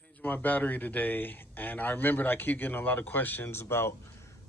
Changing my battery today, and I remembered I keep getting a lot of questions about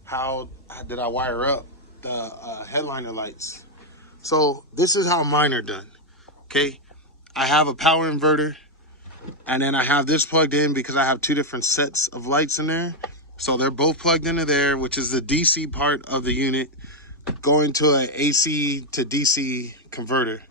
how did I wire up the headliner lights. So this is how mine are done. Okay, I have a power inverter, and then I have this plugged in because I have two different sets of lights in there. So they're both plugged into there, which is the DC part of the unit, going to an AC to DC converter.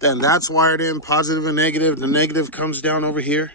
Then that's wired in, positive and negative. The negative comes down over here,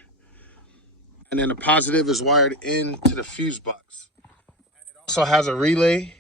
and then the positive is wired into the fuse box. It also has a relay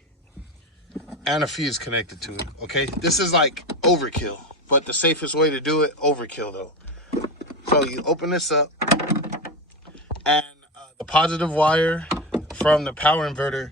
and a fuse connected to it. Okay, this is like overkill, but the safest way to do it, overkill though. So you open this up, and the positive wire from the power inverter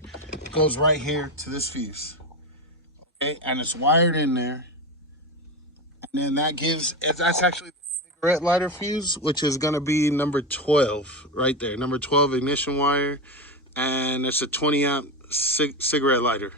goes right here to this fuse. Okay, and it's wired in there. And then that's actually the cigarette lighter fuse, which is going to be number 12 right there. Number 12 ignition wire. And it's a 20 amp cigarette lighter.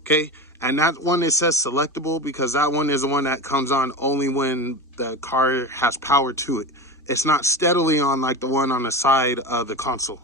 Okay. And that one, it says selectable because that one is the one that comes on only when the car has power to it. It's not steadily on like the one on the side of the console.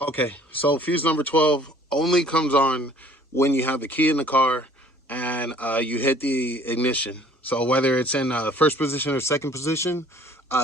Okay. So fuse number 12 only comes on when you have the key in the car and you hit the ignition. So whether it's in first position or second position,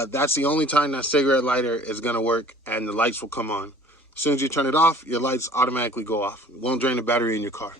that's the only time that cigarette lighter is going to work and the lights will come on. As soon as you turn it off, your lights automatically go off. It won't drain the battery in your car.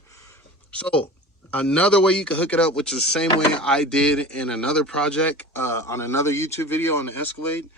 So another way you can hook it up, which is the same way I did in another project on another YouTube video on the Escalade,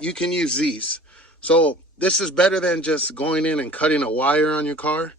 you can use these. So this is better than just going in and cutting a wire on your car.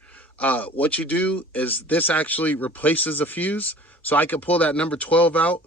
What you do is this actually replaces a fuse. So I could pull that number 12 out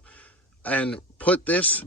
and put this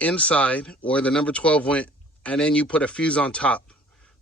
inside where the number 12 went, and then you put a fuse on top,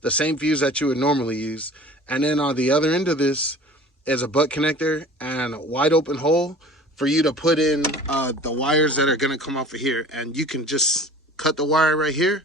the same fuse that you would normally use. And then on the other end of this is a butt connector and a wide open hole for you to put in the wires that are going to come off of here. And you can just cut the wire right here.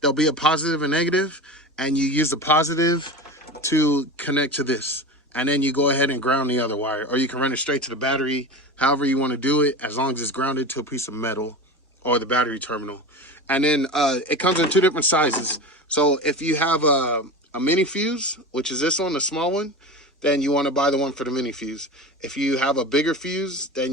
There'll be a positive and negative, and you use the positive to connect to this. And then you go ahead and ground the other wire, or you can run it straight to the battery, however you want to do it, as long as it's grounded to a piece of metal or the battery terminal. And then it comes in two different sizes. So if you have a mini fuse, which is this one, the small one, then you want to buy the one for the mini fuse. If you have a bigger fuse, then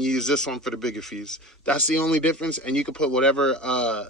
you use this one for the bigger fuse. That's the only difference, and you can put whatever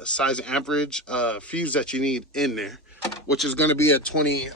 size amperage fuse that you need in there, which is going to be a 20.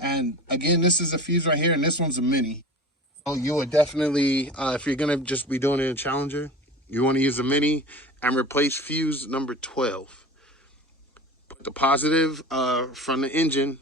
And again, this is a fuse right here, and this one's a mini. So you would definitely, if you're gonna just be doing it in Challenger, you want to use a mini and replace fuse number 12. Put the positive from the engine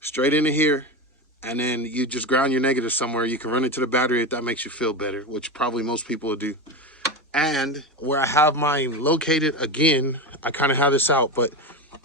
straight into here, and then you just ground your negative somewhere. You can run it to the battery if that makes you feel better, which probably most people will do. And where I have mine located, again, I kind of have this out, but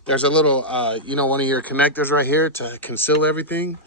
there's a little, one of your connectors right here to conceal everything.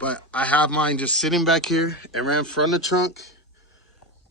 But I have mine just sitting back here. It ran from the trunk,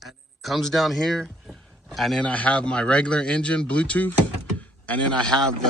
and it comes down here. And then I have my regular engine, Bluetooth. And then I have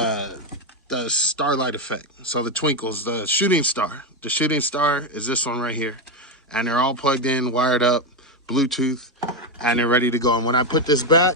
the Starlight effect. So the twinkles, the shooting star. The shooting star is this one right here. And they're all plugged in, wired up, Bluetooth, and they're ready to go. And when I put this back,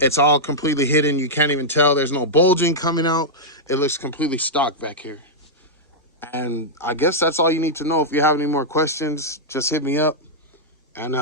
it's all completely hidden. You can't even tell. There's no bulging coming out. It looks completely stock back here. And I guess that's all you need to know. If you have any more questions, just hit me up. And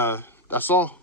that's all.